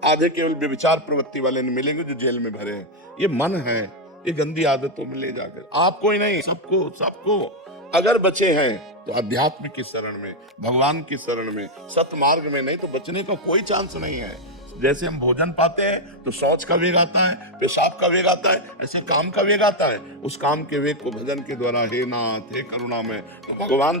आधे केवल व्यभिचार प्रवृत्ति वाले मिलेंगे जो जेल में भरे हैं। ये मन है, ये गंदी आदतों में ले जाकर आपको ही नहीं सबको अगर बचे हैं तो अध्यात्म की शरण में, भगवान की शरण में, सतमार्ग में, नहीं तो बचने का कोई चांस नहीं है। जैसे हम भोजन पाते हैं तो शौच का वेग आता है, पेशाब का वेग आता है, ऐसे काम का वेग आता है। उस काम के वेग को भजन के द्वारा, हे नाथ हे करुणा में, तो भगवान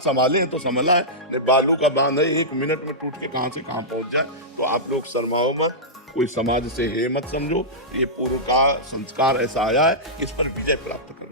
संभाले तो संभला है। बालू का बांध है, 1 मिनट में टूट के कहां से कहां पहुंच जाए। तो आप लोग शर्माओ मत, कोई समाज से हे मत समझो, ये पूर्व का संस्कार ऐसा आया है, इस पर विजय प्राप्त करो।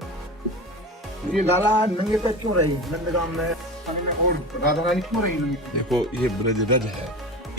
ये लाला नंगे पैर क्यों रही नंदगाम में, और राधा रानी क्यों रही नंगे? देखो ये ब्रज रज है,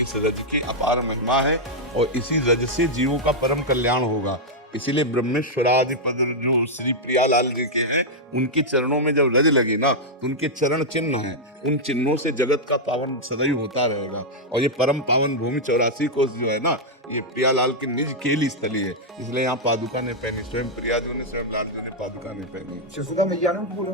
इस रज की अपार महिमा है, और इसी रज से जीवों का परम कल्याण होगा। इसीलिए ब्रह्मेश्वरादि पद जो श्री प्रियालाल जी के हैं, उनके चरणों में जब रज लगी ना, तो उनके चरण चिन्ह हैं, उन चिन्हों से जगत का पावन सदैव होता रहेगा। और ये परम पावन भूमि 84 कोस जो है ना, ये प्रियालाल की निज केली स्थली है, इसलिए यहाँ पादुका ने पहनी, स्वयं प्रिया जी ने, स्वयं लाल जी ने पादुका ने पहनी। यशोदा मैया ने बोलो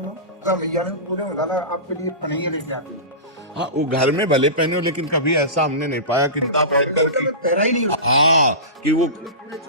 ना, मैया ने बोलो दादा आपके लिए कन्हैया लेके आते हैं। हाँ वो घर में भले पहने हो, लेकिन कभी ऐसा हमने नहीं पाया कि ना पहनकर कि पहरा ही नहीं हाँ कि वो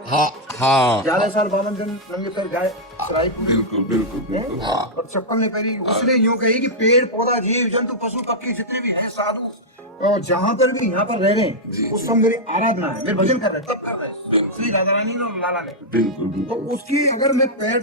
हाँ हाँ 11 साल 52 दिन नंगे पैर गाय चराई बिल्कुल बिल्कुल बिल्कुल हाँ और चप्पल नहीं पहनी। उसने यूं कही कि पेड़ पौधा जीव जंतु पशु पक्षी जितने भी हैं साधु और जहाँ पर भी यहाँ पर रह रहे हैं उस सब मेरी आराधना है, मेरे भजन कर रहे हैं, तब कर रहे हैं श्री राधा रानी ने और लाला ने। बिल्कुल तो बिल्कुल उसकी अगर मैं पैर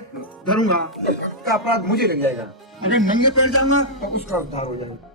धरूंगा का अपराध मुझे लग जाएगा, अगर नंगे पैर जाऊंगा तो उसका उद्धार हो जाएगा।